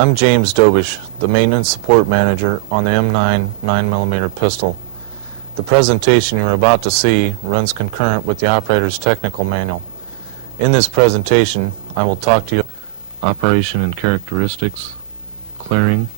I'm James Dobish, the Maintenance Support Manager on the M9 9mm pistol. The presentation you're about to see runs concurrent with the operator's technical manual. In this presentation, I will talk to you about operation and characteristics, clearing,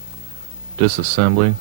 disassembly,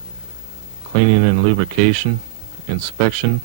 cleaning and lubrication, inspection,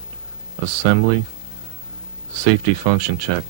assembly, safety function check.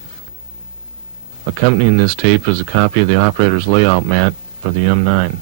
Accompanying this tape is a copy of the operator's layout mat for the M9.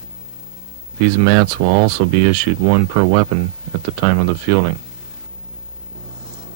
These mats will also be issued one per weapon at the time of the fielding.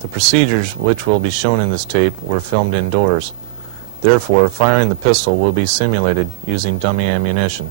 The procedures which will be shown in this tape were filmed indoors. Therefore, firing the pistol will be simulated using dummy ammunition.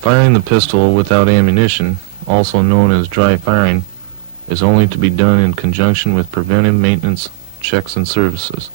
Firing the pistol without ammunition, also known as dry firing, is only to be done in conjunction with preventive maintenance checks and services,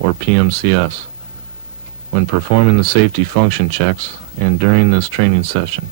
or PMCS, when performing the safety function checks and during this training session.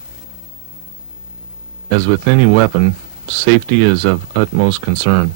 As with any weapon, safety is of utmost concern.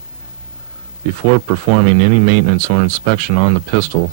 Before performing any maintenance or inspection on the pistol,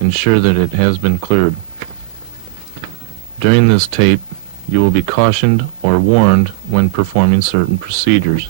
ensure that it has been cleared. During this tape, you will be cautioned or warned when performing certain procedures.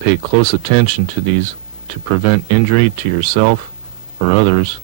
Pay close attention to these to prevent injury to yourself or others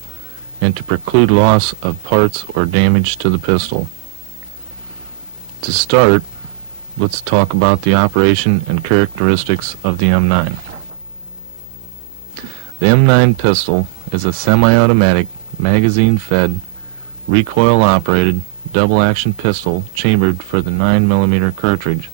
and to preclude loss of parts or damage to the pistol. To start, let's talk about the operation and characteristics of the M9. The M9 pistol is a semi-automatic, magazine-fed, recoil-operated, double-action pistol chambered for the 9mm cartridge.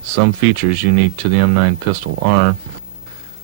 Some features unique to the M9 pistol are: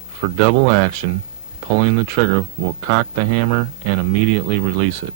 for double action, pulling the trigger will cock the hammer and immediately release it,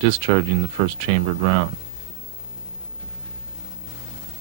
discharging the first chambered round.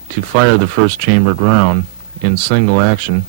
To fire the first chambered round in single action,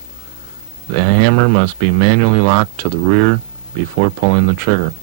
the hammer must be manually locked to the rear before pulling the trigger.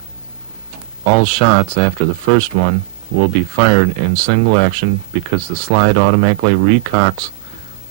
All shots after the first one will be fired in single action because the slide automatically recocks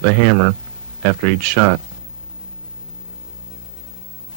the hammer after each shot.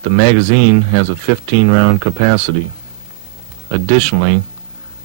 The magazine has a 15-round capacity. Additionally,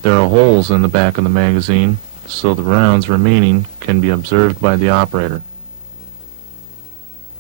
there are holes in the back of the magazine, so the rounds remaining can be observed by the operator.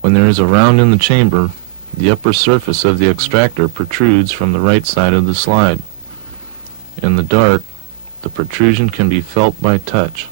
When there is a round in the chamber, the upper surface of the extractor protrudes from the right side of the slide. In the dark, the protrusion can be felt by touch.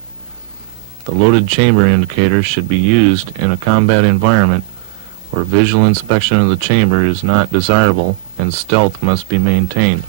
The loaded chamber indicator should be used in a combat environment where visual inspection of the chamber is not desirable and stealth must be maintained.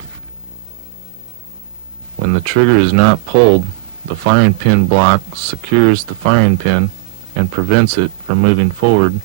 When the trigger is not pulled, the firing pin block secures the firing pin and prevents it from moving forward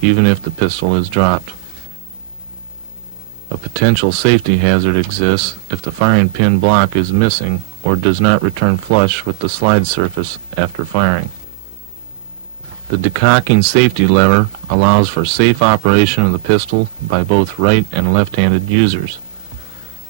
even if the pistol is dropped. A potential safety hazard exists if the firing pin block is missing or does not return flush with the slide surface after firing. The decocking safety lever allows for safe operation of the pistol by both right and left-handed users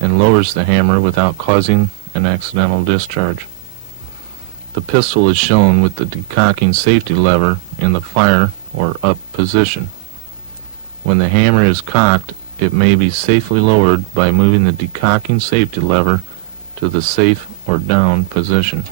and lowers the hammer without causing an accidental discharge. The pistol is shown with the decocking safety lever in the fire or up position. When the hammer is cocked, it may be safely lowered by moving the decocking safety lever to the safe or down position.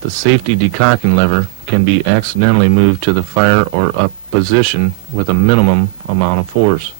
The safety decocking lever can be accidentally moved to the fire or up position with a minimum amount of force.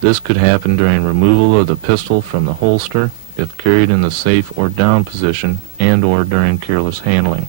This could happen during removal of the pistol from the holster if carried in the safe or down position and or during careless handling.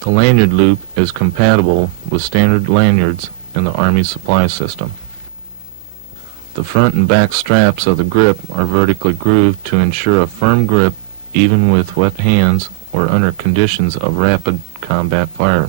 The lanyard loop is compatible with standard lanyards in the Army supply system. The front and back straps of the grip are vertically grooved to ensure a firm grip even with wet hands or under conditions of rapid combat fire.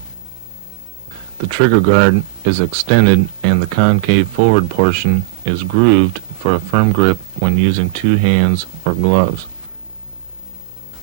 The trigger guard is extended and the concave forward portion is grooved for a firm grip when using two hands or gloves.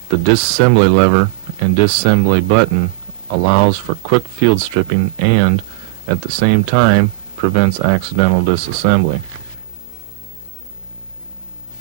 The disassembly lever and disassembly button allows for quick field stripping and, at the same time, prevents accidental disassembly.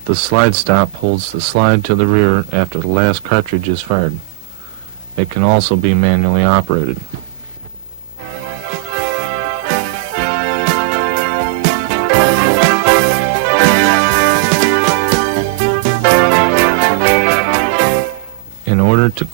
The slide stop holds the slide to the rear after the last cartridge is fired. It can also be manually operated.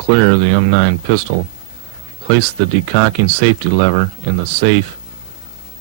clear the M9 pistol, place the decocking safety lever in the safe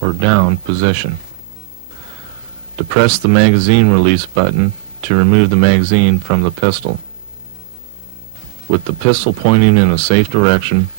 or down position. Depress the magazine release button to remove the magazine from the pistol. With the pistol pointing in a safe direction,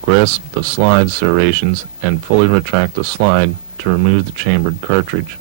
grasp the slide serrations and fully retract the slide to remove the chambered cartridge.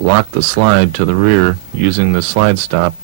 Lock the slide to the rear using the slide stop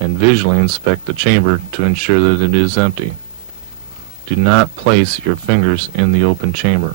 and visually inspect the chamber to ensure that it is empty. Do not place your fingers in the open chamber.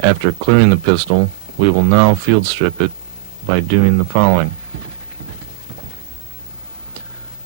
After clearing the pistol, we will now field strip it by doing the following.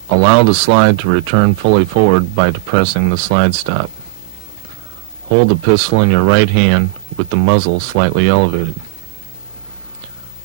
Allow the slide to return fully forward by depressing the slide stop. Hold the pistol in your right hand with the muzzle slightly elevated.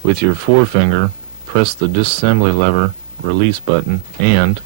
With your forefinger, press the disassembly lever release button and,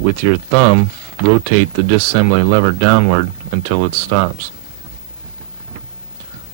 with your thumb, rotate the disassembly lever downward until it stops.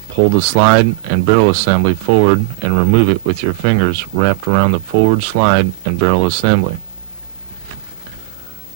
Pull the slide and barrel assembly forward and remove it with your fingers wrapped around the forward slide and barrel assembly.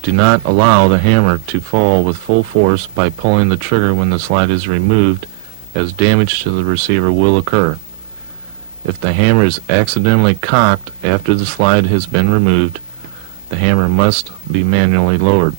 Do not allow the hammer to fall with full force by pulling the trigger when the slide is removed, as damage to the receiver will occur. If the hammer is accidentally cocked after the slide has been removed, the hammer must be manually lowered.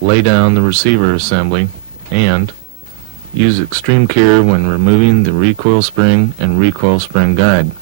Lay down the receiver assembly and use extreme care when removing the recoil spring and recoil spring guide.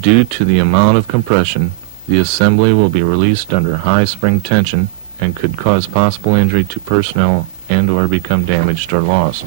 Due to the amount of compression, the assembly will be released under high spring tension and could cause possible injury to personnel and/or become damaged or lost.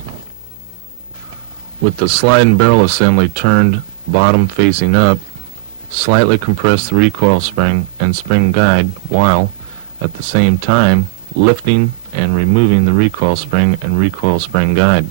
With the slide and barrel assembly turned bottom facing up, slightly compress the recoil spring and spring guide while, at the same time, lifting and removing the recoil spring and recoil spring guide.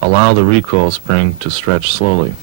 Allow the recoil spring to stretch slowly.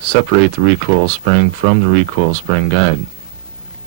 Separate the recoil spring from the recoil spring guide.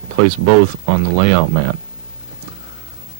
Place both on the layout mat.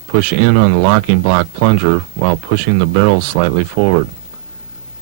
Push in on the locking block plunger while pushing the barrel slightly forward.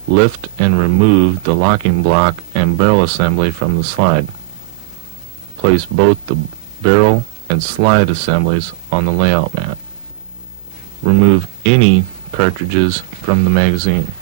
Lift and remove the locking block and barrel assembly from the slide. Place both the barrel and slide assemblies on the layout mat. Remove any cartridges from the magazine.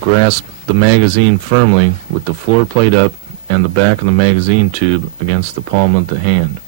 Grasp the magazine firmly with the floor plate up and the back of the magazine tube against the palm of the hand.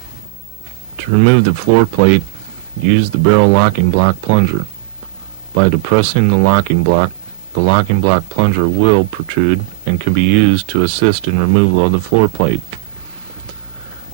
To remove the floor plate, use the barrel locking block plunger. By depressing the locking block plunger will protrude and can be used to assist in removal of the floor plate.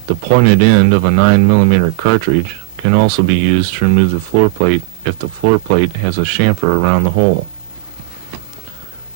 The pointed end of a 9mm cartridge can also be used to remove the floor plate if the floor plate has a chamfer around the hole.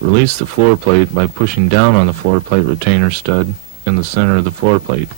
Release the floor plate by pushing down on the floor plate retainer stud in the center of the floor plate.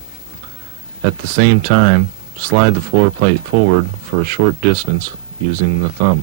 At the same time, slide the floor plate forward for a short distance using the thumb.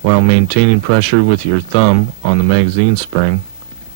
While maintaining pressure with your thumb on the magazine spring,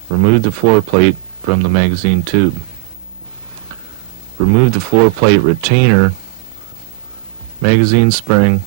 remove the floor plate from the magazine tube. Remove the floor plate retainer, magazine spring,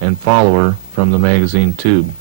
and follower from the magazine tube.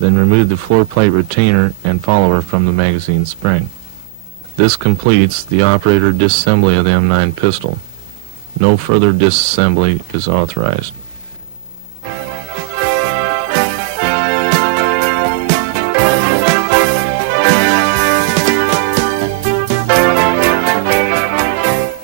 Then remove the floor plate retainer and follower from the magazine spring. This completes the operator disassembly of the M9 pistol. No further disassembly is authorized.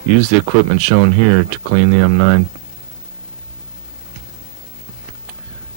Use the equipment shown here to clean the M9.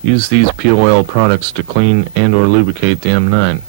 Use these POL products to clean and or lubricate the M9.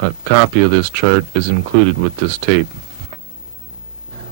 A copy of this chart is included with this tape.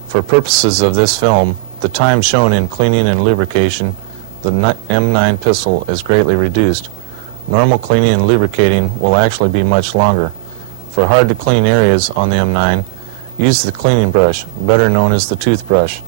For purposes of this film, the time shown in cleaning and lubrication the M9 pistol is greatly reduced. Normal cleaning and lubricating will actually be much longer. For hard to clean areas on the M9, use the cleaning brush, better known as the toothbrush.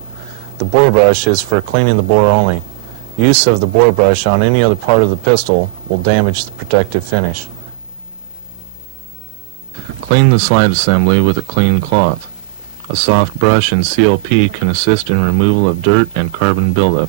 The bore brush is for cleaning the bore only. Use of the bore brush on any other part of the pistol will damage the protective finish. Clean the slide assembly with a clean cloth. A soft brush and CLP can assist in removal of dirt and carbon buildup.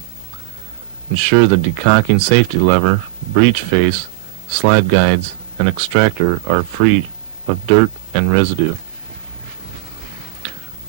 Ensure the decocking safety lever, breech face, slide guides, and extractor are free of dirt and residue.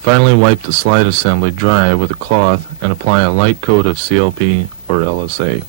Finally, wipe the slide assembly dry with a cloth and apply a light coat of CLP or LSA.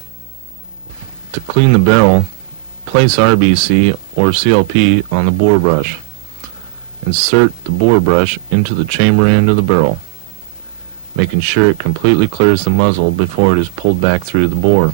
To clean the barrel, place RBC or CLP on the bore brush. Insert the bore brush into the chamber end of the barrel, making sure it completely clears the muzzle before it is pulled back through the bore.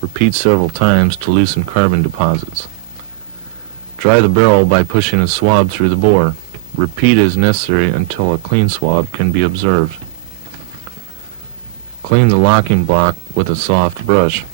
Repeat several times to loosen carbon deposits. Dry the barrel by pushing a swab through the bore. Repeat as necessary until a clean swab can be observed. Clean the locking block with a soft brush.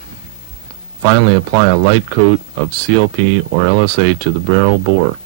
Finally, apply a light coat of CLP or LSA to the barrel bore,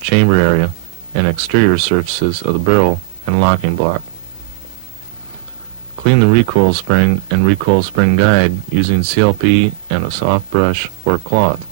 chamber area, and exterior surfaces of the barrel and locking block. Clean the recoil spring and recoil spring guide using CLP and a soft brush or cloth.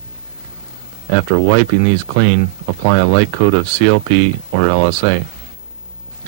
After wiping these clean, apply a light coat of CLP or LSA.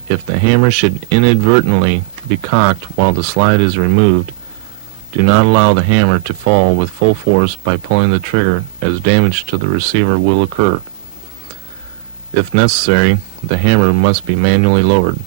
If the hammer should inadvertently be cocked while the slide is removed, do not allow the hammer to fall with full force by pulling the trigger, as damage to the receiver will occur. If necessary, the hammer must be manually lowered.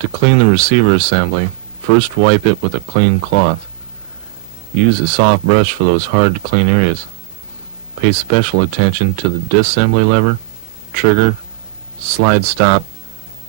To clean the receiver assembly, first wipe it with a clean cloth. Use a soft brush for those hard to clean areas. Pay special attention to the disassembly lever, trigger, slide stop,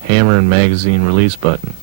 hammer and magazine release button.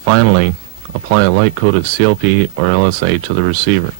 Finally, apply a light coat of CLP or LSA to the receiver.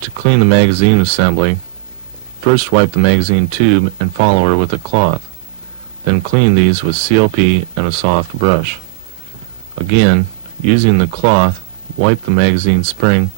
To clean the magazine assembly, first wipe the magazine tube and follower with a cloth. Then clean these with CLP and a soft brush. Again, using the cloth, wipe the magazine spring,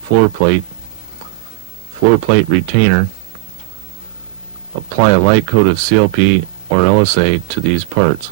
floor plate retainer. Apply a light coat of CLP or LSA to these parts.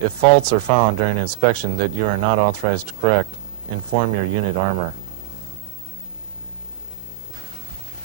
If faults are found during inspection that you are not authorized to correct, inform your unit armor.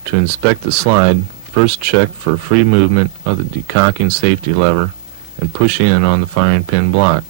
To inspect the slide, first check for free movement of the decocking safety lever and push in on the firing pin block.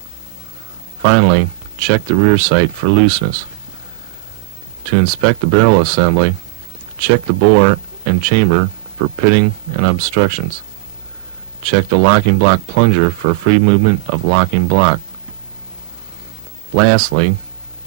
Finally, check the rear sight for looseness. To inspect the barrel assembly, check the bore and chamber for pitting and obstructions. Check the locking block plunger for free movement of locking block. Lastly,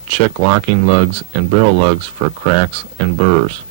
check locking lugs and barrel lugs for cracks and burrs.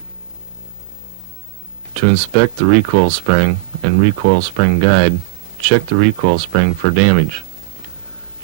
To inspect the recoil spring and recoil spring guide, check the recoil spring for damage.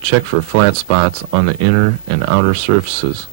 Check for flat spots on the inner and outer surfaces.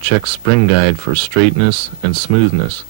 Check spring guide for straightness and smoothness.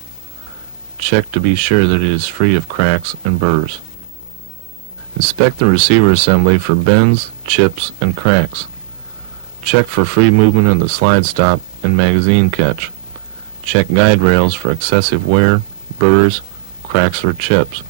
Check to be sure that it is free of cracks and burrs. Inspect the receiver assembly for bends, chips, and cracks. Check for free movement of the slide stop and magazine catch. Check guide rails for excessive wear, burrs, cracks, or chips.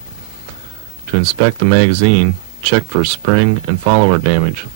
To inspect the magazine, check for spring and follower damage.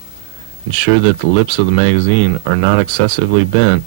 Ensure that the lips of the magazine are not excessively bent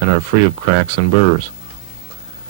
and are free of cracks and burrs.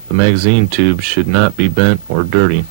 The magazine tube should not be bent or dirty.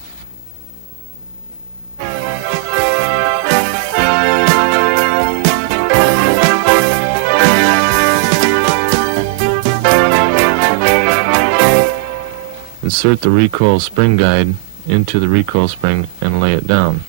Insert the recoil spring guide into the recoil spring and lay it down.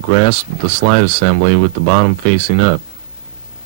Grasp the slide assembly with the bottom facing up.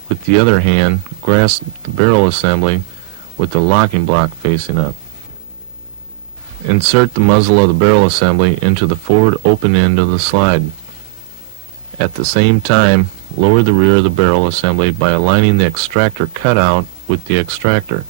With the other hand, grasp the barrel assembly with the locking block facing up. Insert the muzzle of the barrel assembly into the forward open end of the slide. At the same time, lower the rear of the barrel assembly by aligning the extractor cutout with the extractor.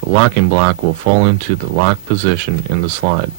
The locking block will fall into the lock position in the slide.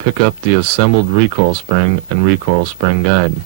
Pick up the assembled recoil spring and recoil spring guide.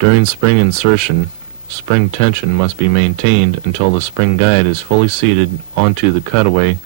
During spring insertion, spring tension must be maintained until the spring guide is fully seated onto the cutaway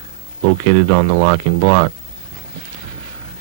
located on the locking block.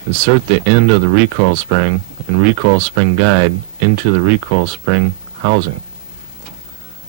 Insert the end of the recoil spring and recoil spring guide into the recoil spring housing.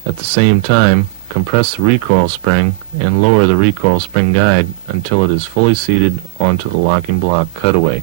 At the same time, Compress the recoil spring and lower the recoil spring guide until it is fully seated onto the locking block cutaway.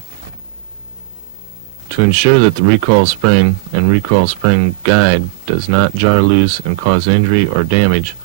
To ensure that the recoil spring and recoil spring guide does not jar loose and cause injury or damage,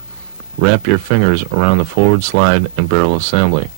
wrap your fingers around the forward slide and barrel assembly.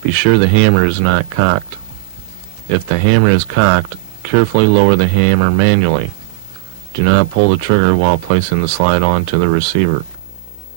Be sure the hammer is not cocked. If the hammer is cocked, carefully lower the hammer manually. Do not pull the trigger while placing the slide onto the receiver.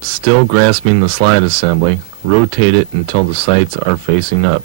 Still grasping the slide assembly, rotate it until the sights are facing up.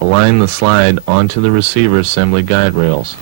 Align the slide onto the receiver assembly guide rails.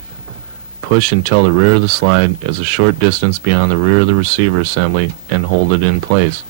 Push until the rear of the slide is a short distance beyond the rear of the receiver assembly and hold it in place.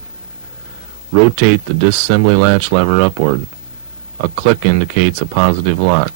Rotate the disassembly latch lever upward. A click indicates a positive lock.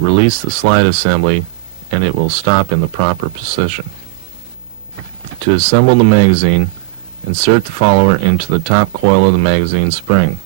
Release the slide assembly and it will stop in the proper position. To assemble the magazine, insert the follower into the top coil of the magazine spring.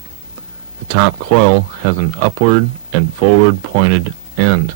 The top coil has an upward and forward pointed end.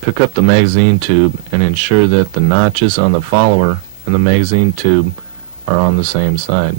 Pick up the magazine tube and ensure that the notches on the follower and the magazine tube are on the same side.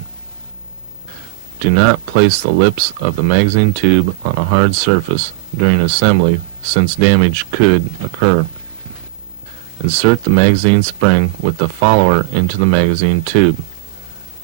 Do not place the lips of the magazine tube on a hard surface during assembly, since damage could occur. Insert the magazine spring with the follower into the magazine tube.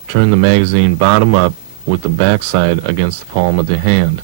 Turn the magazine bottom up with the backside against the palm of the hand.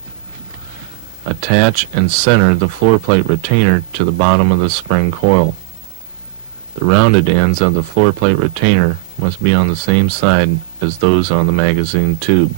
Attach and center the floor plate retainer to the bottom of the spring coil. The rounded ends of the floor plate retainer must be on the same side as those on the magazine tube.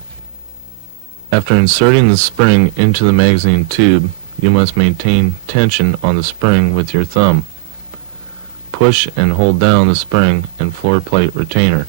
After inserting the spring into the magazine tube, you must maintain tension on the spring with your thumb. Push and hold down the spring and floor plate retainer.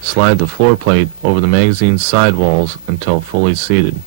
Slide the floor plate over the magazine sidewalls until fully seated.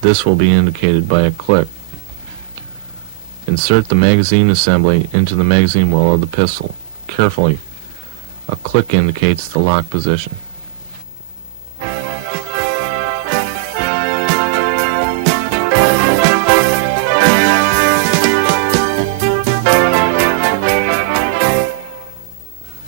This will be indicated by a click. Insert the magazine assembly into the magazine well of the pistol. Carefully. A click indicates the lock position.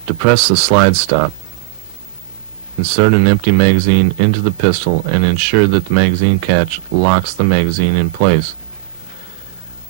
Depress the slide stop. Insert an empty magazine into the pistol and ensure that the magazine catch locks the magazine in place.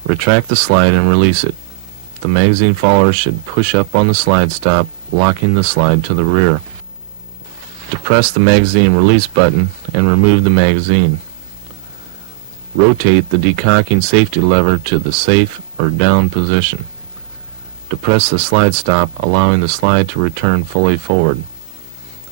Retract the slide and release it. The magazine follower should push up on the slide stop, locking the slide to the rear. Depress the magazine release button and remove the magazine. Rotate the decocking safety lever to the safe or down position. Depress the slide stop, allowing the slide to return fully forward.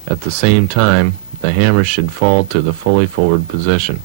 At the same time, the hammer should fall to the fully forward position.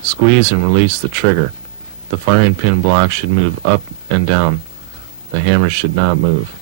Squeeze and release the trigger. The firing pin block should move up and down. The hammer should not move.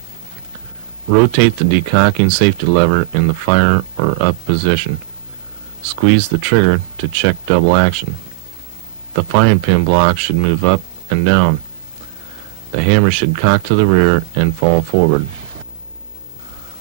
Rotate the decocking safety lever in the fire or up position. Squeeze the trigger to check double action. The firing pin block should move up and down. The hammer should cock to the rear and fall forward.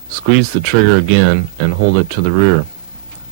Squeeze the trigger again and hold it to the rear.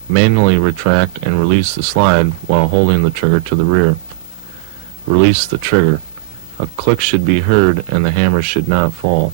Manually retract and release the slide while holding the trigger to the rear. Release the trigger. A click should be heard and the hammer should not fall.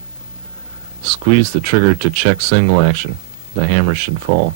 Squeeze the trigger to check single action. The hammer should fall.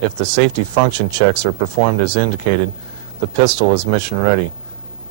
If the safety function checks are performed as indicated, the pistol is mission ready.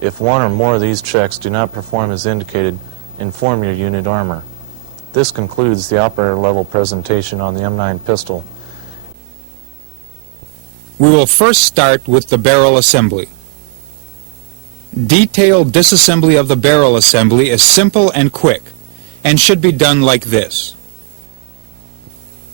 If one or more of these checks do not perform as indicated, inform your unit armor. This concludes the operator level presentation on the M9 pistol. We will first start with the barrel assembly. Detailed disassembly of the barrel assembly is simple and quick, and should be done like this.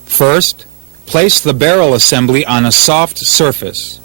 First, place the barrel assembly on a soft surface.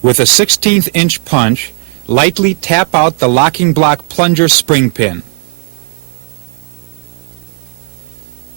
With a 1/16 inch punch, lightly tap out the locking block plunger spring pin.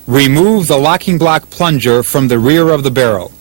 Remove the locking block plunger from the rear of the barrel.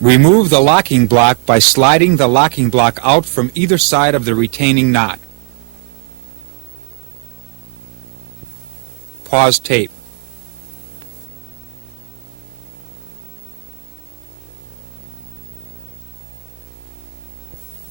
Remove the locking block by sliding the locking block out from either side of the retaining knot. Pause tape.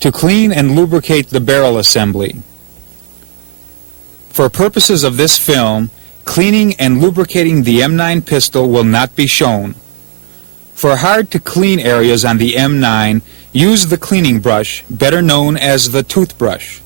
To clean and lubricate the barrel assembly. For purposes of this film, Cleaning and lubricating the M9 pistol will not be shown. For hard-to-clean areas on the M9, use the cleaning brush, better known as the toothbrush.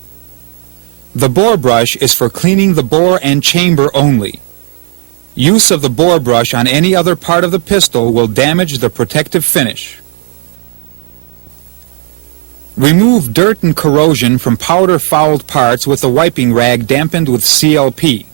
The bore brush is for cleaning the bore and chamber only. Use of the bore brush on any other part of the pistol will damage the protective finish. Remove dirt and corrosion from powder-fouled parts with a wiping rag dampened with CLP.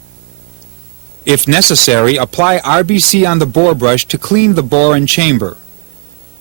If necessary, apply RBC on the bore brush to clean the bore and chamber.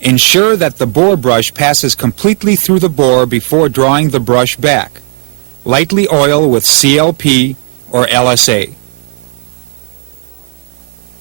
Ensure that the bore brush passes completely through the bore before drawing the brush back. Lightly oil with CLP or LSA.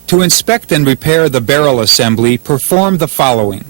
To inspect and repair the barrel assembly, perform the following.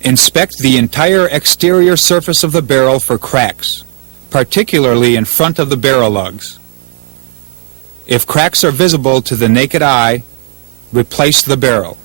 Inspect the entire exterior surface of the barrel for cracks, particularly in front of the barrel lugs. If cracks are visible to the naked eye, replace the barrel.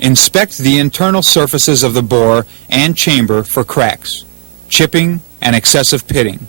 Inspect the internal surfaces of the bore and chamber for cracks, chipping, and excessive pitting.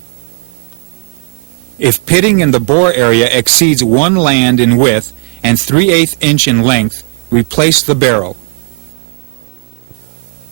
If pitting in the bore area exceeds 1 land in width and 3/8 inch in length, replace the barrel.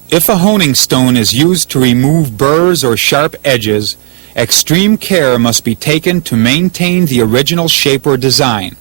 If a honing stone is used to remove burrs or sharp edges, extreme care must be taken to maintain the original shape or design.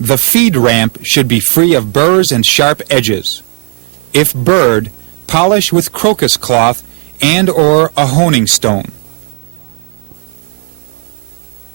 The feed ramp should be free of burrs and sharp edges. If burred, polish with crocus cloth and/or a honing stone.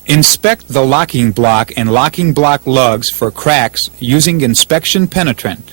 Inspect the locking block and locking block lugs for cracks using inspection penetrant.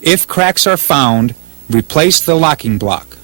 If cracks are found, replace the locking block.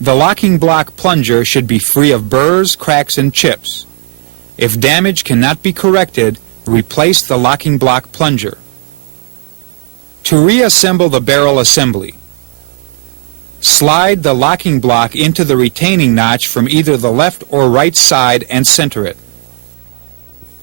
The locking block plunger should be free of burrs, cracks, and chips. If damage cannot be corrected, replace the locking block plunger. To reassemble the barrel assembly, slide the locking block into the retaining notch from either the left or right side and center it.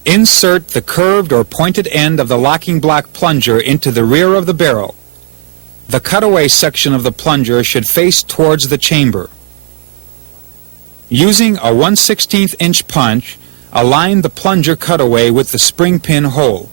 Insert the curved or pointed end of the locking block plunger into the rear of the barrel. The cutaway section of the plunger should face towards the chamber. Using a 1/16 inch punch, align the plunger cutaway with the spring pin hole.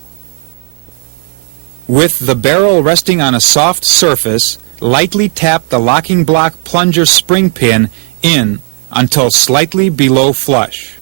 With the barrel resting on a soft surface, lightly tap the locking block plunger spring pin in until slightly below flush.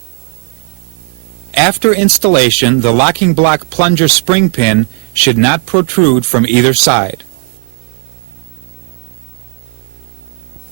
After installation, the locking block plunger spring pin should not protrude from either side.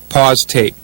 Pause tape.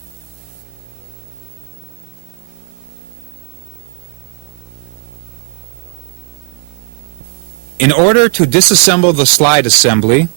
In order to disassemble the slide assembly,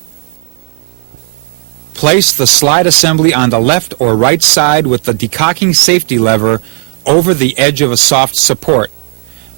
place the slide assembly on the left or right side with the decocking safety lever over the edge of a soft support.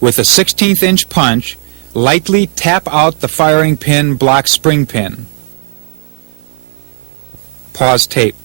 With a 1/16 inch punch, lightly tap out the firing pin block spring pin. Pause tape.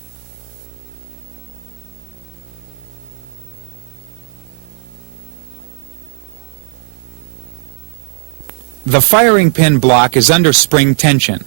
The firing pin block is under spring tension.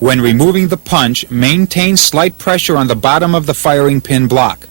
When removing the punch, maintain slight pressure on the bottom of the firing pin block.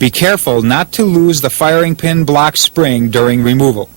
Be careful not to lose the firing pin block spring during removal.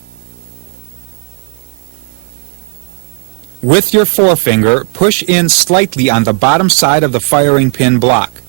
With your forefinger, push in slightly on the bottom side of the firing pin block.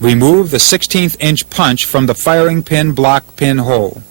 Remove the 1/16 inch punch from the firing pin block pin hole.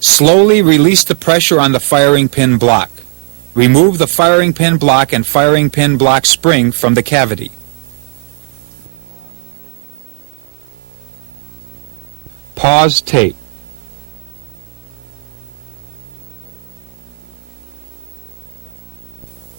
Slowly release the pressure on the firing pin block. Remove the firing pin block and firing pin block spring from the cavity. Pause tape.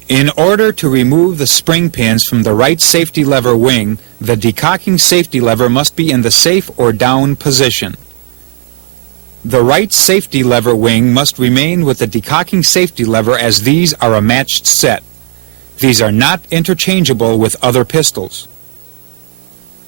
In order to remove the spring pins from the right safety lever wing, the decocking safety lever must be in the safe or down position. The right safety lever wing must remain with the decocking safety lever as these are a matched set. These are not interchangeable with other pistols.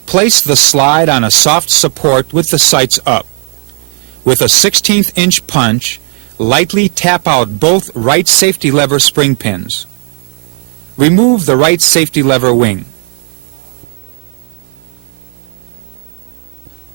Place the slide on a soft support with the sights up. With a 1/16 inch punch, lightly tap out both right safety lever spring pins. Remove the right safety lever wing.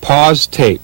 Pause tape.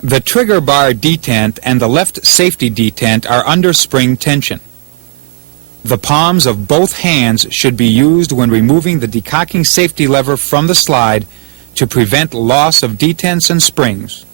The trigger bar detent and the left safety detent are under spring tension. The palms of both hands should be used when removing the decocking safety lever from the slide to prevent loss of detents and springs.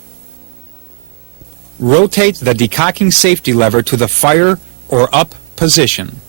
Rotate the decocking safety lever to the fire or up position.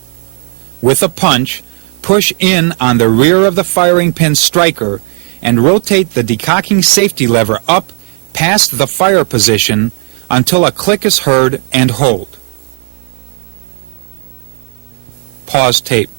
With a punch, push in on the rear of the firing pin striker and rotate the decocking safety lever up past the fire position until a click is heard and hold. Pause tape.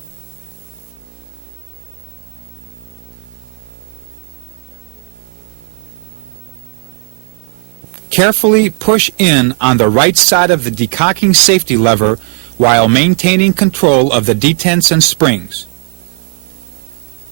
Carefully push in on the right side of the decocking safety lever while maintaining control of the detents and springs.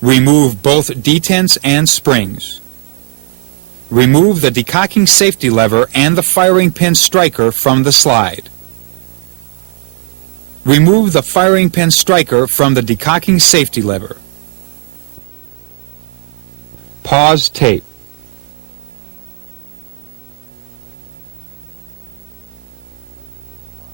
Remove both detents and springs. Remove the decocking safety lever and the firing pin striker from the slide. Remove the firing pin striker from the decocking safety lever. Pause tape.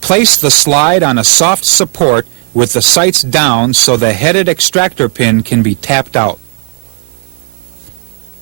Place the slide on a soft support with the sights down so the headed extractor pin can be tapped out.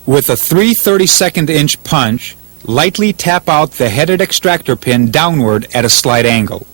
With a 3/32 inch punch, lightly tap out the headed extractor pin downward at a slight angle.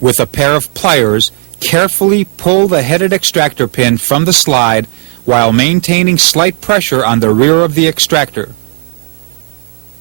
With a pair of pliers, carefully pull the headed extractor pin from the slide while maintaining slight pressure on the rear of the extractor.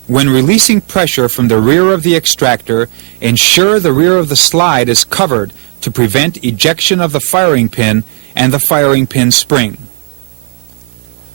When releasing pressure from the rear of the extractor, ensure the rear of the slide is covered to prevent ejection of the firing pin and the firing pin spring.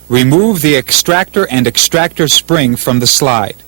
Remove the extractor and extractor spring from the slide.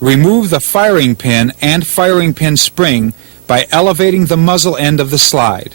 Remove the firing pin and firing pin spring by elevating the muzzle end of the slide.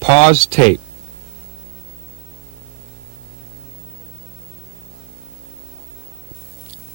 Pause tape.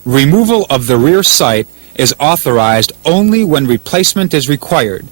Removal of the rear sight is authorized only when replacement is required.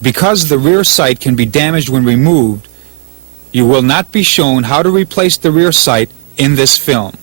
Because the rear sight can be damaged when removed, you will not be shown how to replace the rear sight in this film.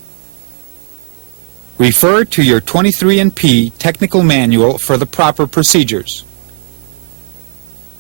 Refer to your 23&P technical manual for the proper procedures.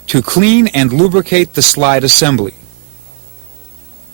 To clean and lubricate the slide assembly.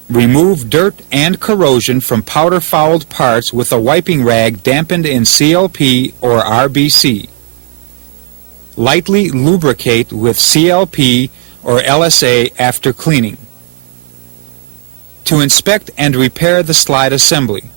Remove dirt and corrosion from powder-fouled parts with a wiping rag dampened in CLP or RBC. Lightly lubricate with CLP or LSA after cleaning. To inspect and repair the slide assembly.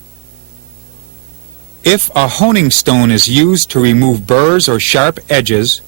If a honing stone is used to remove burrs or sharp edges,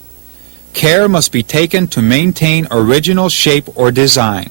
care must be taken to maintain original shape or design.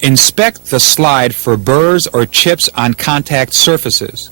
Inspect the slide for burrs or chips on contact surfaces.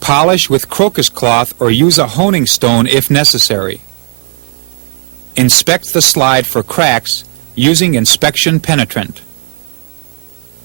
Polish with crocus cloth or use a honing stone if necessary. Inspect the slide for cracks using inspection penetrant.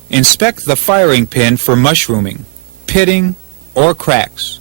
Inspect the firing pin for mushrooming, pitting, or cracks.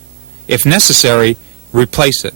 If necessary, replace it.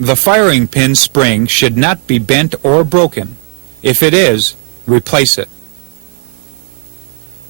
The firing pin spring should not be bent or broken. If it is, replace it.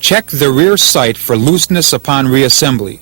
Check the rear sight for looseness upon reassembly.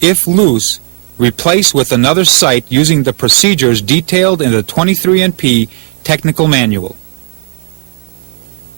If loose, replace with another sight using the procedures detailed in the 23&P technical manual.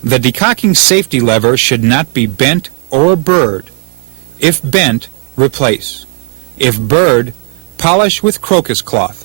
The decocking safety lever should not be bent or burred. If bent, replace. If burred, polish with crocus cloth.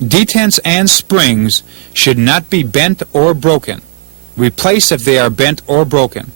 Detents and springs should not be bent or broken. Replace if they are bent or broken.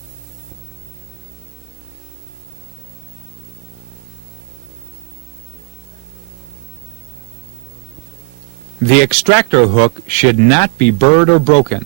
The extractor hook should not be burred or broken.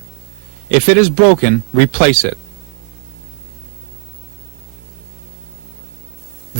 If it is broken, replace it.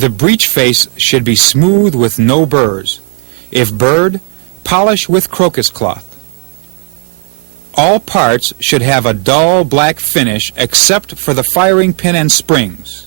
The breech face should be smooth with no burrs. If burred, polish with crocus cloth. All parts should have a dull black finish except for the firing pin and springs.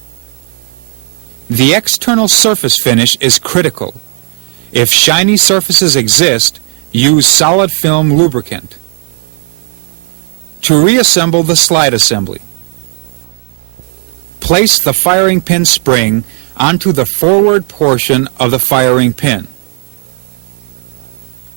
The external surface finish is critical. If shiny surfaces exist, use solid film lubricant. To reassemble the slide assembly, place the firing pin spring onto the forward portion of the firing pin.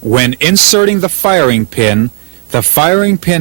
When inserting the firing pin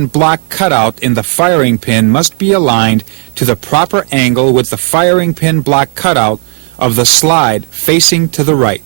block cutout in the firing pin must be aligned to the proper angle with the firing pin block cutout of the slide facing to the right.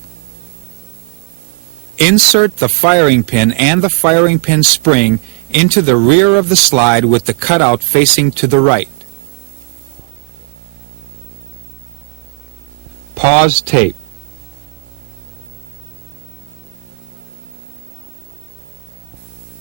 Insert the firing pin and the firing pin spring into the rear of the slide with the cutout facing to the right. Pause tape.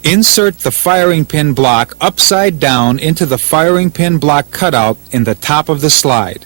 Insert the firing pin block upside down into the firing pin block cutout in the top of the slide.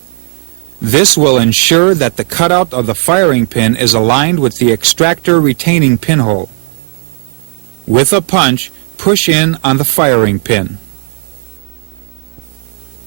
This will ensure that the cutout of the firing pin is aligned with the extractor retaining pinhole. With a punch, push in on the firing pin.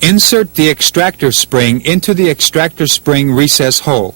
Insert the extractor spring into the extractor spring recess hole.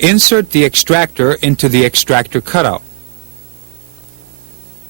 Insert the extractor into the extractor cutout.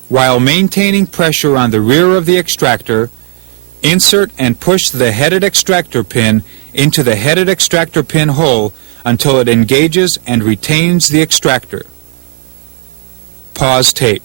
While maintaining pressure on the rear of the extractor, insert and push the headed extractor pin into the headed extractor pin hole until it engages and retains the extractor. Pause tape.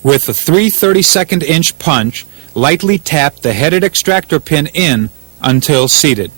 With a 3/32 inch punch, lightly tap the headed extractor pin in until seated.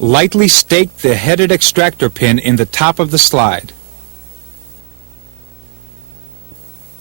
Lightly stake the headed extractor pin in the top of the slide.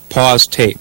Pause tape.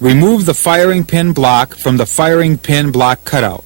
Remove the firing pin block from the firing pin block cutout.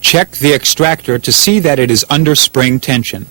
Check the extractor to see that it is under spring tension.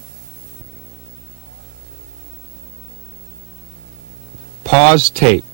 Pause tape.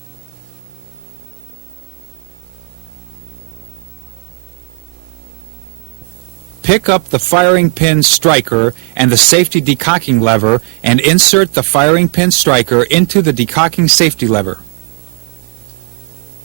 Pick up the firing pin striker and the safety decocking lever and insert the firing pin striker into the decocking safety lever.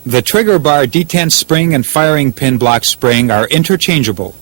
The trigger bar detent spring and firing pin block spring are interchangeable.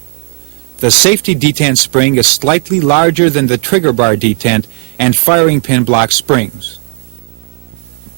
The safety detent spring is slightly larger than the trigger bar detent and firing pin block springs.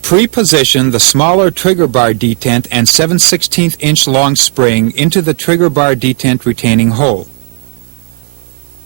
Pre-position the smaller trigger bar detent and 7/16 inch long spring into the trigger bar detent retaining hole.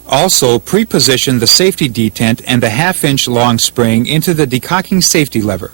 Also, pre-position the safety detent and the 1/2 inch long spring into the decocking safety lever.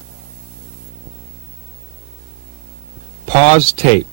Pause tape.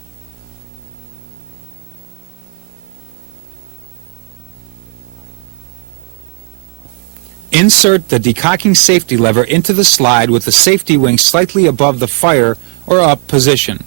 Insert the decocking safety lever into the slide with the safety wing slightly above the fire or up position.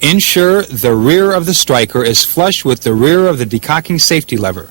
Ensure the rear of the striker is flush with the rear of the decocking safety lever.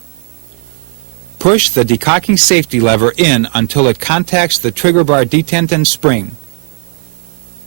Push the decocking safety lever in until it contacts the trigger bar detent and spring.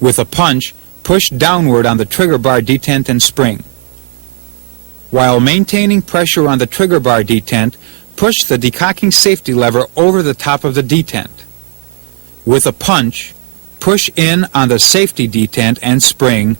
With a punch, push downward on the trigger bar detent and spring. While maintaining pressure on the trigger bar detent, push the decocking safety lever over the top of the detent. With a punch, push in on the safety detent and spring,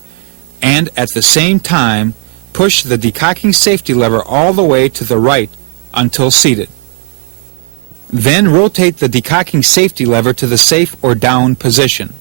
and at the same time, push the decocking safety lever all the way to the right until seated. Then rotate the decocking safety lever to the safe or down position.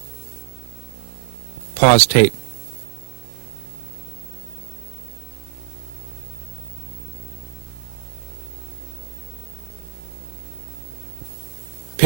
Pause tape.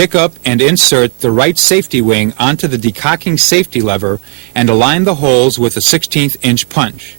Pick up and insert the right safety wing onto the decocking safety lever and align the holes with a 1/16 inch punch.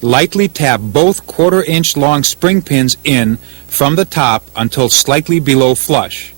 Lightly tap both 1/4 inch long spring pins in from the top until slightly below flush.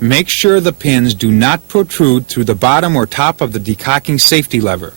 Make sure the pins do not protrude through the bottom or top of the decocking safety lever.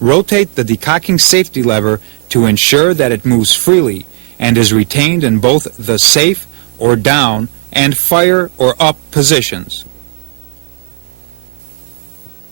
Rotate the decocking safety lever to ensure that it moves freely and is retained in both the safe or down and fire or up positions.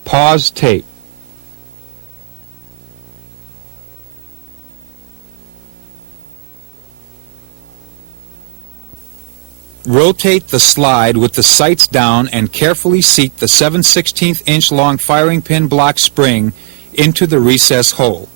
Pause tape. Rotate the slide with the sights down and carefully seat the 7/16 inch long firing pin block spring into the recess hole.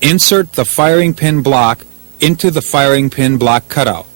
Insert the firing pin block into the firing pin block cutout.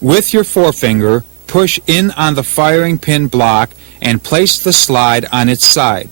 With your forefinger, push in on the firing pin block and place the slide on its side.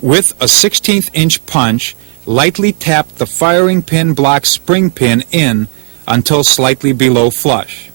With a 1/16 inch punch, lightly tap the firing pin block spring pin in until slightly below flush.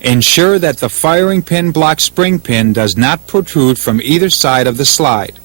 Ensure that the firing pin block spring pin does not protrude from either side of the slide.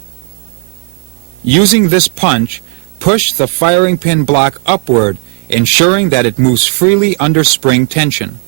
Using this punch, push the firing pin block upward, ensuring that it moves freely under spring tension.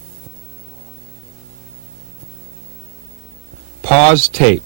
Pause tape.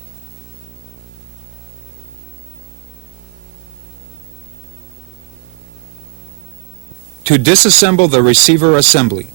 To disassemble the receiver assembly.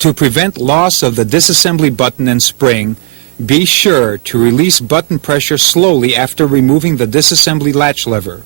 To prevent loss of the disassembly button and spring, be sure to release button pressure slowly after removing the disassembly latch lever.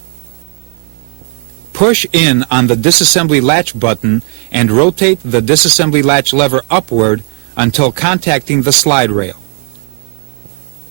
Push in on the disassembly latch button and rotate the disassembly latch lever upward until contacting the slide rail.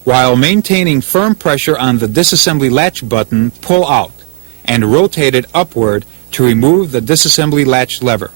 While maintaining firm pressure on the disassembly latch button, pull out and rotate it upward to remove the disassembly latch lever.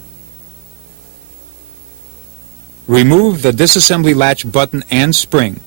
Remove the disassembly latch button and spring.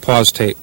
Pause tape.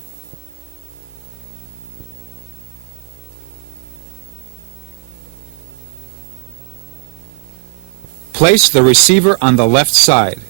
Place the receiver on the left side.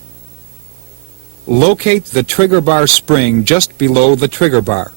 Locate the trigger bar spring just below the trigger bar.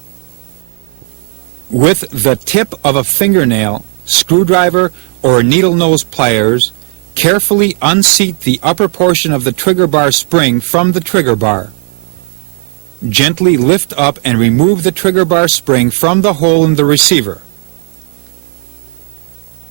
With the tip of a fingernail, screwdriver, or needle nose pliers, carefully unseat the upper portion of the trigger bar spring from the trigger bar. Gently lift up and remove the trigger bar spring from the hole in the receiver.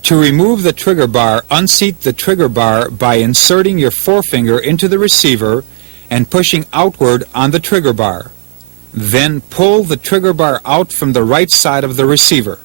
To remove the trigger bar, unseat the trigger bar by inserting your forefinger into the receiver and pushing outward on the trigger bar. Then pull the trigger bar out from the right side of the receiver.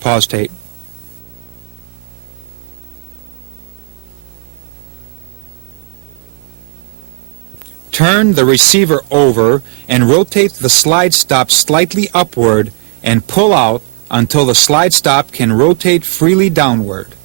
Pause tape. Turn the receiver over and rotate the slide stop slightly upward and pull out until the slide stop can rotate freely downward.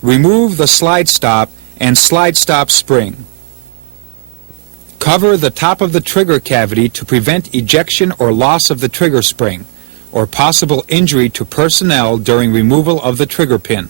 Remove the slide stop and slide stop spring. Cover the top of the trigger cavity to prevent ejection or loss of the trigger spring, or possible injury to personnel during removal of the trigger pin.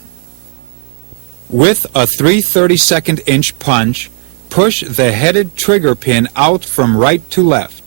With a 3/32 inch punch, push the headed trigger pin out from right to left.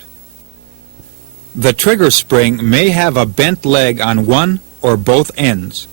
The trigger spring may have a bent leg on one or both ends.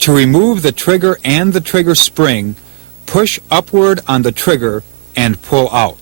To remove the trigger and the trigger spring, push upward on the trigger and pull out.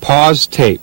Pause tape.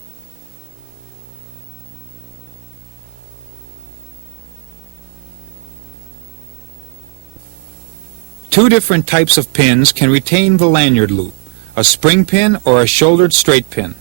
Two different types of pins can retain the lanyard loop, a spring pin or a shouldered straight pin.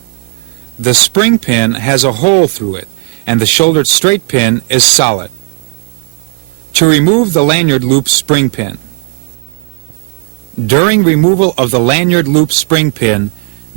The spring pin has a hole through it, and the shouldered straight pin is solid. To remove the lanyard loop spring pin. During removal of the lanyard loop spring pin,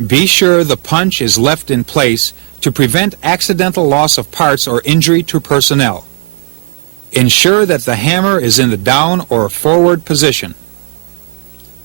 be sure the punch is left in place to prevent accidental loss of parts or injury to personnel. Ensure that the hammer is in the down or forward position.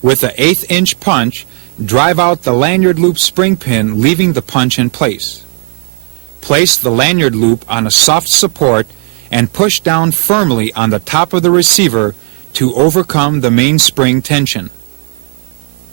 With the 1/8 inch punch, drive out the lanyard loop spring pin, leaving the punch in place. Place the lanyard loop on a soft support and push down firmly on the top of the receiver to overcome the mainspring tension.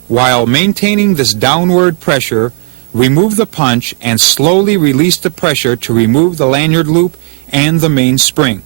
While maintaining this downward pressure, remove the punch and slowly release the pressure to remove the lanyard loop and the mainspring.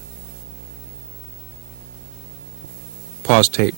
Pause tape.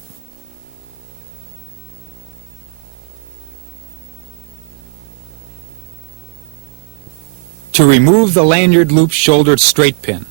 To remove the lanyard loop shouldered straight pin.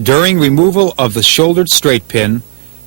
During removal of the shouldered straight pin,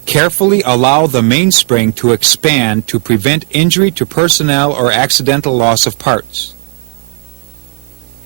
carefully allow the mainspring to expand to prevent injury to personnel or accidental loss of parts.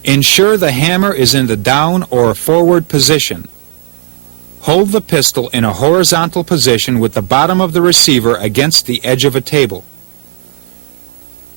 Ensure the hammer is in the down or forward position. Hold the pistol in a horizontal position with the bottom of the receiver against the edge of a table.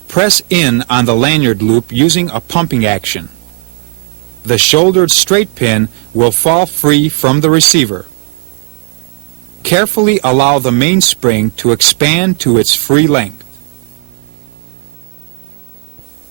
Press in on the lanyard loop using a pumping action. The shouldered straight pin will fall free from the receiver. Carefully allow the mainspring to expand to its free length.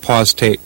Pause tape.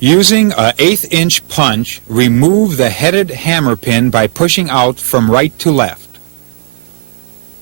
Using a 1/8 inch punch, remove the headed hammer pin by pushing out from right to left.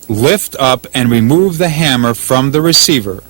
Lift up and remove the hammer from the receiver.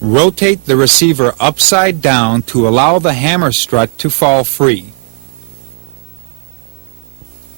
Rotate the receiver upside down to allow the hammer strut to fall free.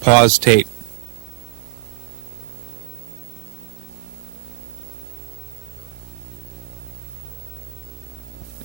Pause tape.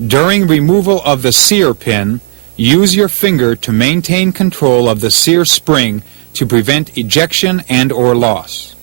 During removal of the sear pin, use your finger to maintain control of the sear spring to prevent ejection and or loss.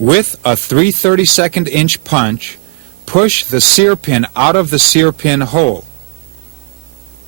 With a 3/32 inch punch, push the sear pin out of the sear pin hole.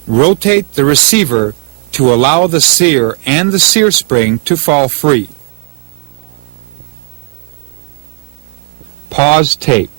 Rotate the receiver to allow the sear and the sear spring to fall free. Pause tape.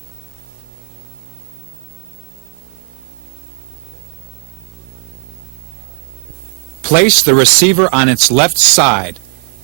Place the receiver on its left side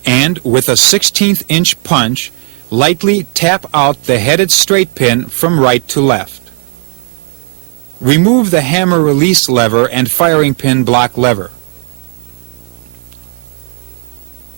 and, with a 1/16 inch punch, lightly tap out the headed straight pin from right to left. Remove the hammer release lever and firing pin block lever.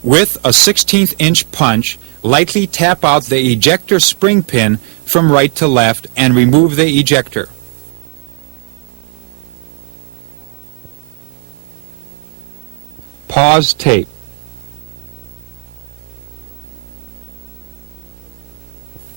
With a 1/16 inch punch, lightly tap out the ejector spring pin from right to left and remove the ejector. Pause tape.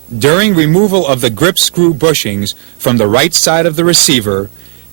During removal of the grip screw bushings from the right side of the receiver,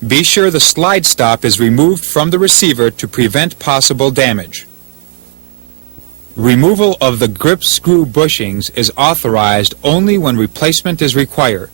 be sure the slide stop is removed from the receiver to prevent possible damage. Removal of the grip screw bushings is authorized only when replacement is required.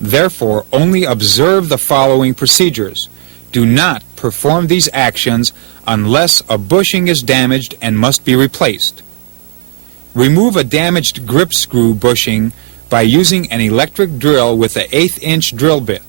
Therefore, only observe the following procedures. Do not perform these actions unless a bushing is damaged and must be replaced. Remove a damaged grip screw bushing by using an electric drill with an 1/8 inch drill bit.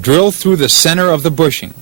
Drill through the center of the bushing.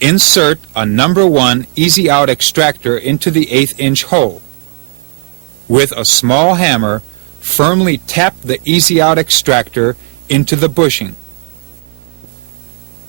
Insert a number 1 easy out extractor into the 1/8 inch hole. With a small hammer, firmly tap the easy out extractor into the bushing.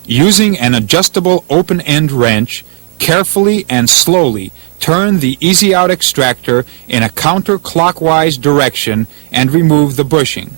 Using an adjustable open-end wrench, carefully and slowly turn the easy out extractor in a counterclockwise direction and remove the bushing.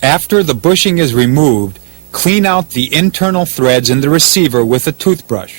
After the bushing is removed, clean out the internal threads in the receiver with a toothbrush.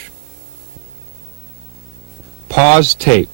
Pause tape.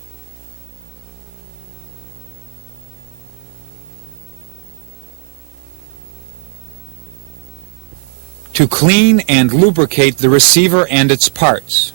To clean and lubricate the receiver and its parts.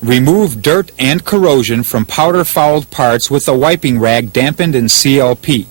Remove dirt and corrosion from powder-fouled parts with a wiping rag dampened in CLP.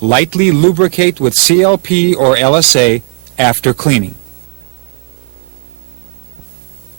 Lightly lubricate with CLP or LSA after cleaning.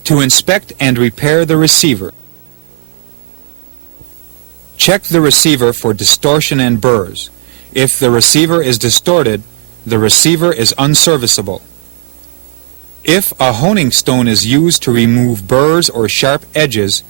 To inspect and repair the receiver. Check the receiver for distortion and burrs. If the receiver is distorted, the receiver is unserviceable. If a honing stone is used to remove burrs or sharp edges,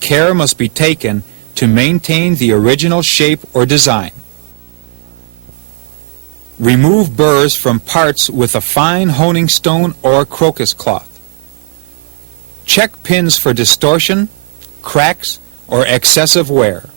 care must be taken to maintain the original shape or design. Remove burrs from parts with a fine honing stone or crocus cloth. Check pins for distortion, cracks, or excessive wear.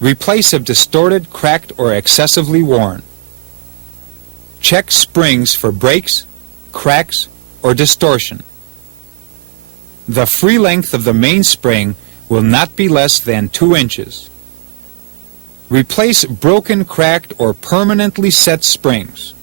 Replace if distorted, cracked, or excessively worn. Check springs for breaks, cracks, or distortion. The free length of the mainspring will not be less than 2 inches. Replace broken, cracked, or permanently set springs.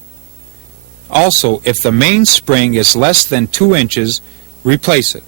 Also, if the main spring is less than 2 inches, replace it.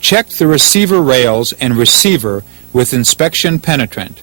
Check the receiver rails and receiver with inspection penetrant.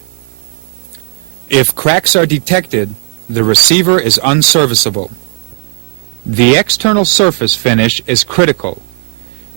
If cracks are detected, the receiver is unserviceable. The external surface finish is critical.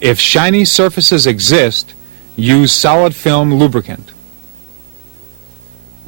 If shiny surfaces exist, use solid film lubricant.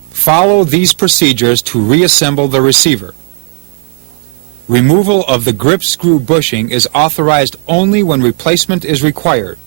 Follow these procedures to reassemble the receiver. Removal of the grip screw bushing is authorized only when replacement is required.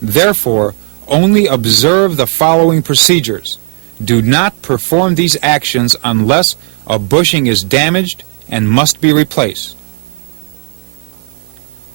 Therefore, only observe the following procedures. Do not perform these actions unless a bushing is damaged and must be replaced.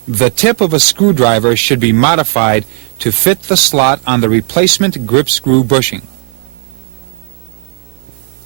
The tip of a screwdriver should be modified to fit the slot on the replacement grip screw bushing.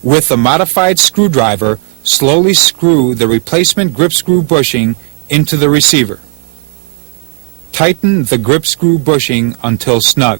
With the modified screwdriver, slowly screw the replacement grip screw bushing into the receiver. Tighten the grip screw bushing until snug.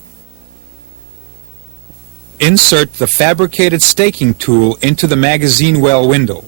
Insert the fabricated staking tool into the magazine well window.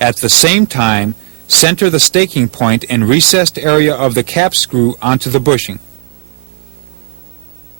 At the same time, center the staking point and recessed area of the cap screw onto the bushing.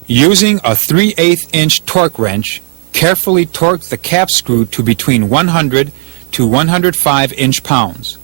Using a 3/8 inch torque wrench, carefully torque the cap screw to between 100 to 105 inch-pounds.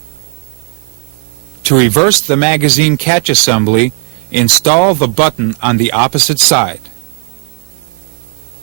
To reverse the magazine catch assembly, install the button on the opposite side.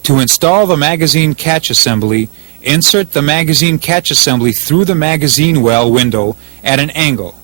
To install the magazine catch assembly, insert the magazine catch assembly through the magazine well window at an angle.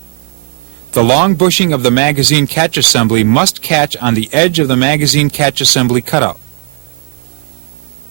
The long bushing of the magazine catch assembly must catch on the edge of the magazine catch assembly cutout.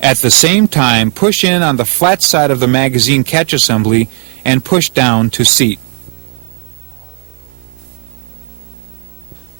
At the same time, push in on the flat side of the magazine catch assembly and push down to seat.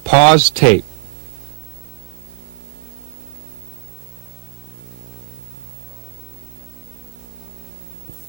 Pause tape.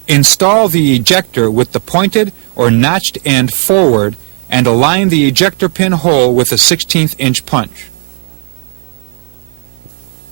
Install the ejector with the pointed or notched end forward and align the ejector pin hole with a 1/16 inch punch.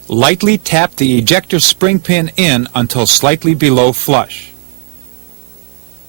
Lightly tap the ejector spring pin in until slightly below flush.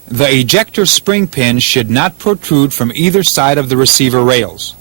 The ejector spring pin should not protrude from either side of the receiver rails.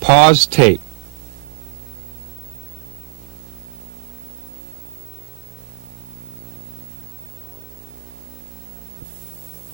Pause tape.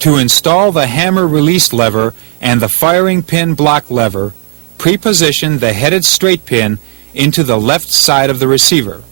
To install the hammer release lever and the firing pin block lever, pre-position the headed straight pin into the left side of the receiver.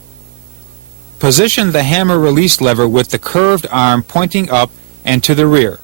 Position the hammer release lever with the curved arm pointing up and to the rear.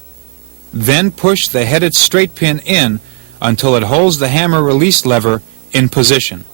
Then push the headed straight pin in until it holds the hammer release lever in position.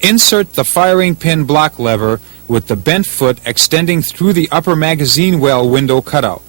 Insert the firing pin block lever with the bent foot extending through the upper magazine well window cutout.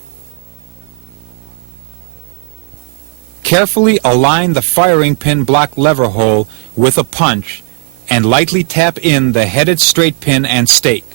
Carefully align the firing pin block lever hole with a punch and lightly tap in the headed straight pin and stake.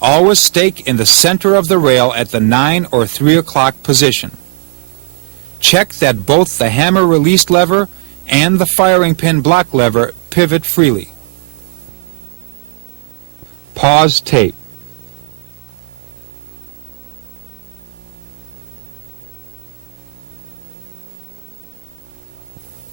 Always stake in the center of the rail at the 9 or 3 o'clock position. Check that both the hammer release lever and the firing pin block lever pivot freely. Pause tape.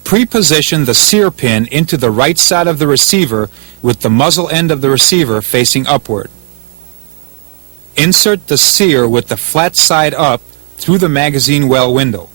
Pre-position the sear pin into the right side of the receiver with the muzzle end of the receiver facing upward. Insert the sear with the flat side up through the magazine well window.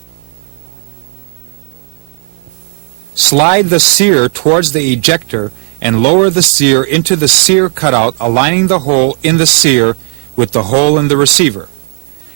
Slide the sear towards the ejector and lower the sear into the sear cutout, aligning the hole in the sear with the hole in the receiver.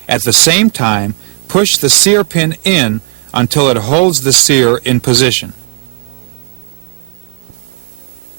At the same time, push the sear pin in until it holds the sear in position.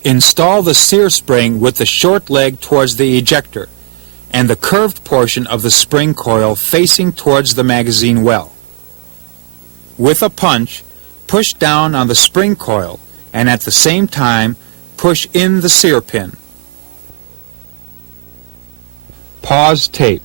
Install the sear spring with the short leg towards the ejector and the curved portion of the spring coil facing towards the magazine well. With a punch, push down on the spring coil and at the same time push in the sear pin. Pause tape.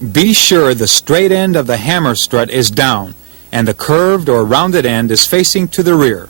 Be sure the straight end of the hammer strut is down and the curved or rounded end is facing to the rear.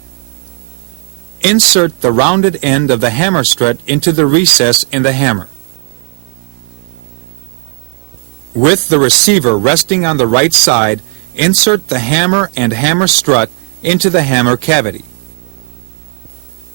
Insert the rounded end of the hammer strut into the recess in the hammer. With the receiver resting on the right side, insert the hammer and hammer strut into the hammer cavity.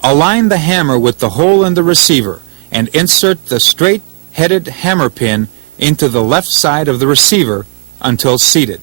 Align the hammer with the hole in the receiver and insert the straight-headed hammer pin into the left side of the receiver until seated.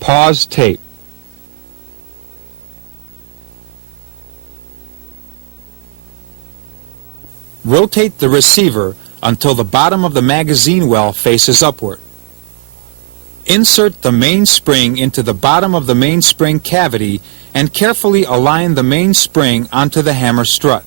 Pause tape. Rotate the receiver until the bottom of the magazine well faces upward. Insert the mainspring into the bottom of the mainspring cavity and carefully align the mainspring onto the hammer strut.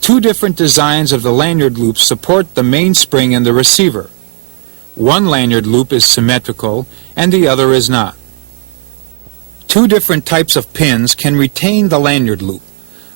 Two different designs of the lanyard loop support the mainspring in the receiver. One lanyard loop is symmetrical and the other is not. Two different types of pins can retain the lanyard loop,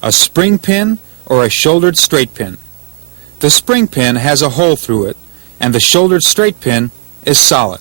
a spring pin or a shouldered straight pin. The spring pin has a hole through it, and the shouldered straight pin is solid.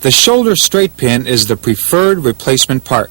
The shoulder straight pin is the preferred replacement part.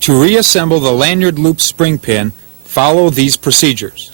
To reassemble the lanyard loop spring pin, follow these procedures.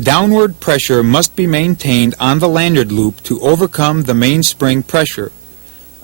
Downward pressure must be maintained on the lanyard loop to overcome the mainspring pressure.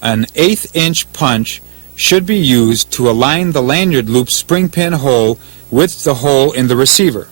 An 1/8 inch punch should be used to align the lanyard loop spring pin hole with the hole in the receiver.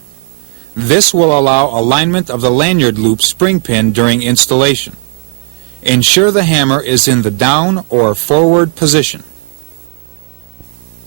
This will allow alignment of the lanyard loop spring pin during installation. Ensure the hammer is in the down or forward position.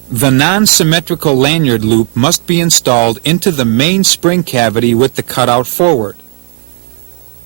The non-symmetrical lanyard loop must be installed into the main spring cavity with the cutout forward.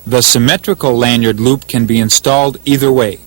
The symmetrical lanyard loop can be installed either way.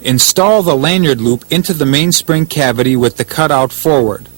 Install the lanyard loop into the mainspring cavity with the cutout forward.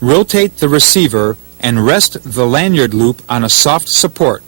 Rotate the receiver and rest the lanyard loop on a soft support.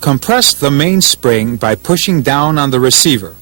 Compress the mainspring by pushing down on the receiver.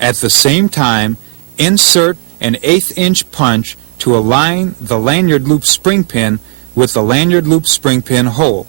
At the same time, insert an 1/8 inch punch to align the lanyard loop spring pin with the lanyard loop spring pin hole.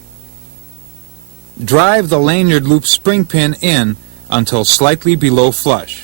Drive the lanyard loop spring pin in until slightly below flush.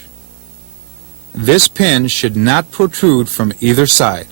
This pin should not protrude from either side.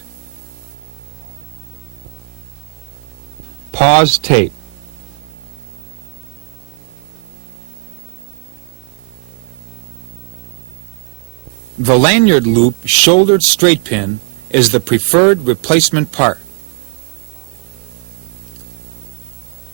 Pause tape. The lanyard loop shouldered straight pin is the preferred replacement part.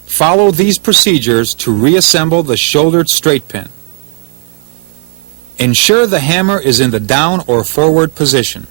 Follow these procedures to reassemble the shouldered straight pin. Ensure the hammer is in the down or forward position.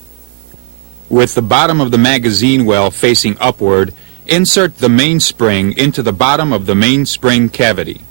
With the bottom of the magazine well facing upward, insert the mainspring into the bottom of the mainspring cavity.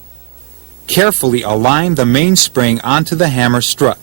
Carefully align the mainspring onto the hammer strut.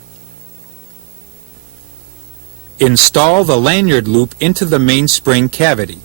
Install the lanyard loop into the mainspring cavity.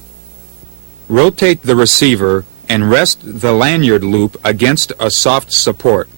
Rotate the receiver and rest the lanyard loop against a soft support.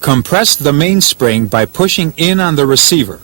Compress the mainspring by pushing in on the receiver.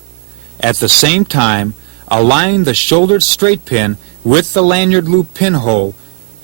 At the same time, align the shouldered straight pin with the lanyard loop pinhole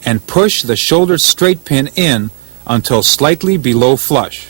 and push the shouldered straight pin in until slightly below flush.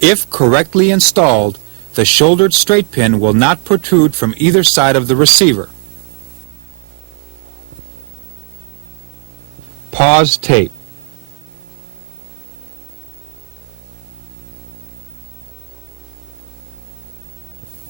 If correctly installed, the shouldered straight pin will not protrude from either side of the receiver. Pause tape.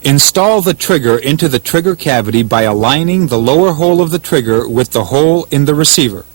Install the trigger into the trigger cavity by aligning the lower hole of the trigger with the hole in the receiver.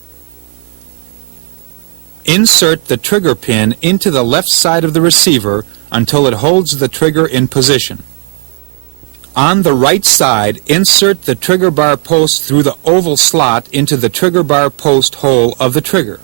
Insert the trigger pin into the left side of the receiver until it holds the trigger in position. On the right side, insert the trigger bar post through the oval slot into the trigger bar post hole of the trigger.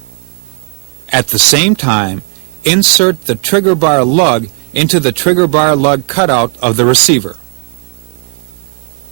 At the same time, insert the trigger bar lug into the trigger bar lug cutout of the receiver.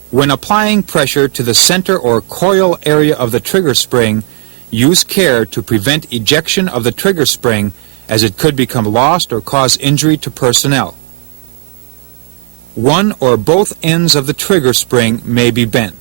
When applying pressure to the center or coil area of the trigger spring, use care to prevent ejection of the trigger spring as it could become lost or cause injury to personnel. one or both ends of the trigger spring may be bent.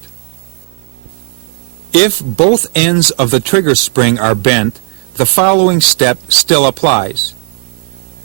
If both ends of the trigger spring are bent, the following step still applies.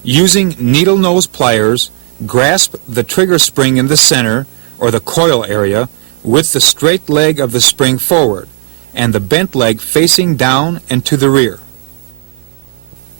Using needle nose pliers, grasp the trigger spring in the center, or the coil area, with the straight leg of the spring forward, and the bent leg facing down and to the rear.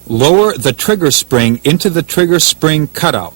Lower the trigger spring into the trigger spring cutout,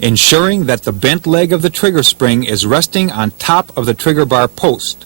ensuring that the bent leg of the trigger spring is resting on top of the trigger bar post.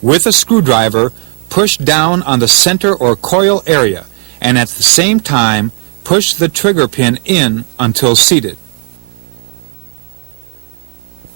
With a screwdriver, push down on the center or coil area, and at the same time, push the trigger pin in until seated.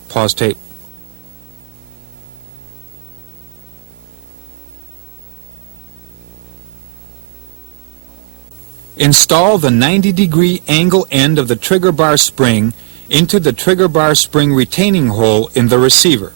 Pause tape. Install the 90-degree angle end of the trigger bar spring into the trigger bar spring retaining hole in the receiver.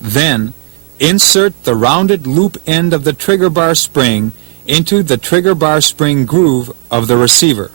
Then, insert the rounded loop end of the trigger bar spring into the trigger bar spring groove of the receiver.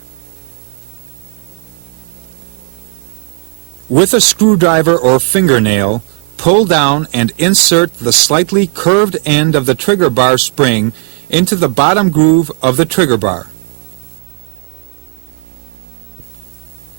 With a screwdriver or fingernail, pull down and insert the slightly curved end of the trigger bar spring into the bottom groove of the trigger bar.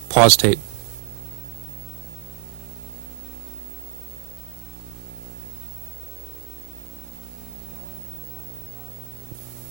Pause tape.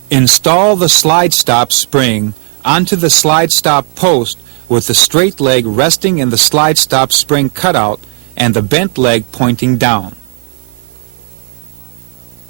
Install the slide stop spring onto the slide stop post with the straight leg resting in the slide stop spring cutout and the bent leg pointing down.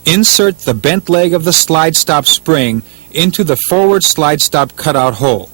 Insert the bent leg of the slide stop spring into the forward slide stop cutout hole.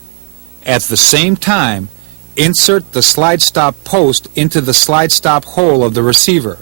At the same time, insert the slide stop post into the slide stop hole of the receiver.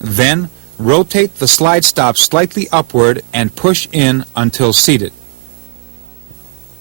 Then, rotate the slide stop slightly upward and push in until seated.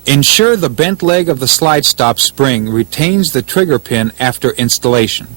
Ensure the bent leg of the slide stop spring retains the trigger pin after installation.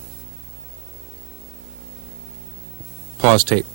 Pause tape.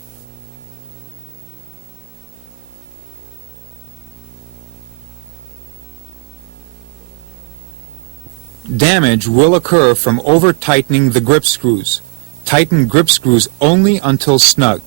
Damage will occur from over-tightening the grip screws. Tighten grip screws only until snug.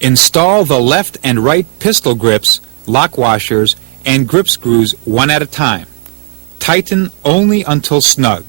Install the left and right pistol grips, lock washers, and grip screws one at a time. Tighten only until snug.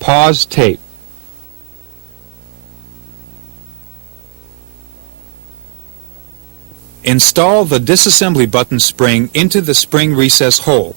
Pause tape. Install the disassembly button spring into the spring recess hole.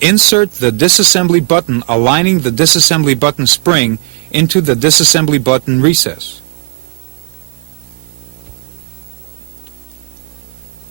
Insert the disassembly button aligning the disassembly button spring into the disassembly button recess.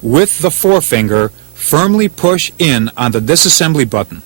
With the forefinger, firmly push in on the disassembly button.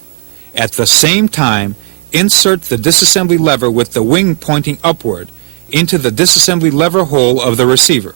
At the same time, insert the disassembly lever with the wing pointing upward into the disassembly lever hole of the receiver.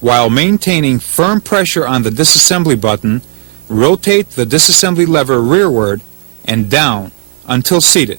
While maintaining firm pressure on the disassembly button, rotate the disassembly lever rearward and down until seated.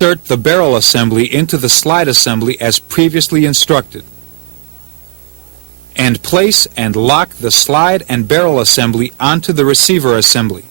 Insert the barrel assembly into the slide assembly as previously instructed. And place and lock the slide and barrel assembly onto the receiver assembly.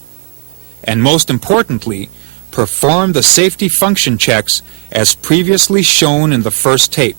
And most importantly, perform the safety function checks as previously shown in the first tape.